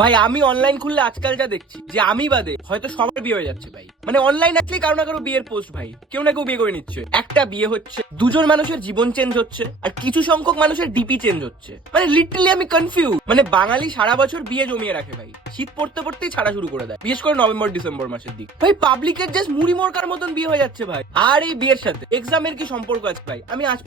ভাই আমি অনলাইন খুললে আজকাল যা দেখছি যে আমি বাদে হয়তো সবার বিয়ে হয়ে যাচ্ছে ভাই। মানে অনলাইন আসলে কারো না কারো বিয়ের পোস্ট ভাই, কেউ না কেউ বিয়ে করে নিচ্ছে। একটা বিয়ে হচ্ছে, দুজন মানুষের জীবন চেঞ্জ হচ্ছে, আর কিছু সংখ্যক মানুষের ডিপি চেঞ্জ হচ্ছে। মানে লিটারালি আমি কনফিউজ। মানে বাঙালি সারা বছর বিয়ে জমিয়ে রাখে ভাই, শীত পড়তে পড়তেই ছাড়া শুরু করে দেয়, বিশেষ করে নভেম্বর ডিসেম্বর মাসের দিক। ভাই পাবলিকের জাস্ট মুড়ি মোড়কার মতন বিয়ে হয়ে যাচ্ছে ভাই। আর এই বিয়ের সাথে এক্সামের কি সম্পর্ক আছে ভাই, আমি আজ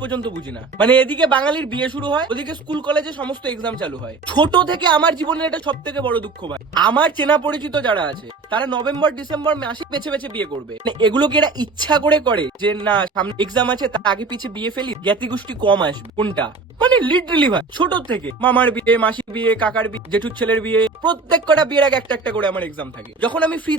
পর্যন্ত বুঝি না। মানে এদিকে বাঙালির বিয়ে শুরু হয়, ওদিকে স্কুল কলেজে সমস্ত এক্সাম চালু হয়। ছোট থেকে আমার জীবনের এটা সব থেকে বড় দুঃখ ভাই। আমার চেনা পরিচিত যারা আছে তারা নভেম্বর ডিসেম্বর মাসে বেছে বেছে বিয়ে করবে। মানে এগুলো কি এরা ইচ্ছা করে করে যে না সামনে এক্সাম আছে তার আগে পিছে বিয়ে ফেলি, জ্ঞাতি গোষ্ঠী কম আসবে কোনটা? মানে লিটারালি ভাই ছোট থেকে মামার বিয়ে, মাসির বিয়ে, কাকার বিয়ে, জেঠুর ছেলের বিয়ে, প্রত্যেক কটা বিয়ের আগে একটা একটা করে আমার এক্সাম থাকে। যখন আমি ফ্রি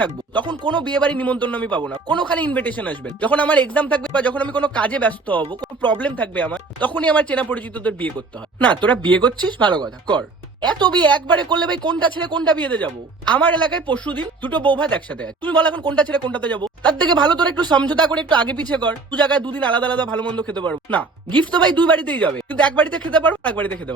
থাকবো তখন কোনো বিয়ে বাড়ি নিমন্ত্রণ আমি পাবো না, কোনোখানে ইনভিটেশন আসবে না। যখন আমার এক্সাম থাকবে বা যখন আমি কোনো কাজে ব্যস্ত হবো, কোনো প্রবলেম থাকবে আমার, তখনই আমার চেনা পরিচিতদের বিয়ে করতে হয়। না তোরা বিয়ে করছিস ভালো কথা কর, এত বিয়ে একবারে করলে ভাই কোনটা ছেড়ে কোনটা বিয়েতে যাবো? আমার এলাকায় পরশুদিন দুটো বউ ভাত একসাথে আছে, তুমি বলো এখন কোনটা ছেড়ে কোনটাতে যাবো? তার থেকে ভালো তোর একটু সমঝোতা করে একটু আগে পিছিয়ে কর, দু জায়গায় দুদিন আলাদা আলাদা ভালো মন্দ খেতে পারবো না। গিফট তো ভাই দুই বাড়িতেই যাবে, কিন্তু এক বাড়িতে খেতে পারবো, এক বাড়িতে খেতে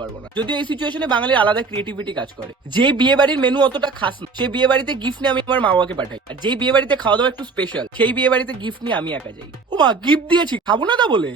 পারবো না। যদিও এই সিচুয়েশনে বাঙালির আলাদা ক্রিয়েটিভিটি কাজ করে। যে বিয়ে বাড়ির মেনু অতটা খাস না, সেই বিয়ে বাড়িতে গিফট নিয়ে আমি আমার মা বাবাকে পাঠাই। আর যেই বিয়ে বাড়িতে খাওয়া দাওয়া একটু স্পেশাল, সেই বিয়ে বাড়িতে গিফট নিয়ে আমি একা যাই। ও মা, গিফট দিয়েছি খাবো না তা বলে।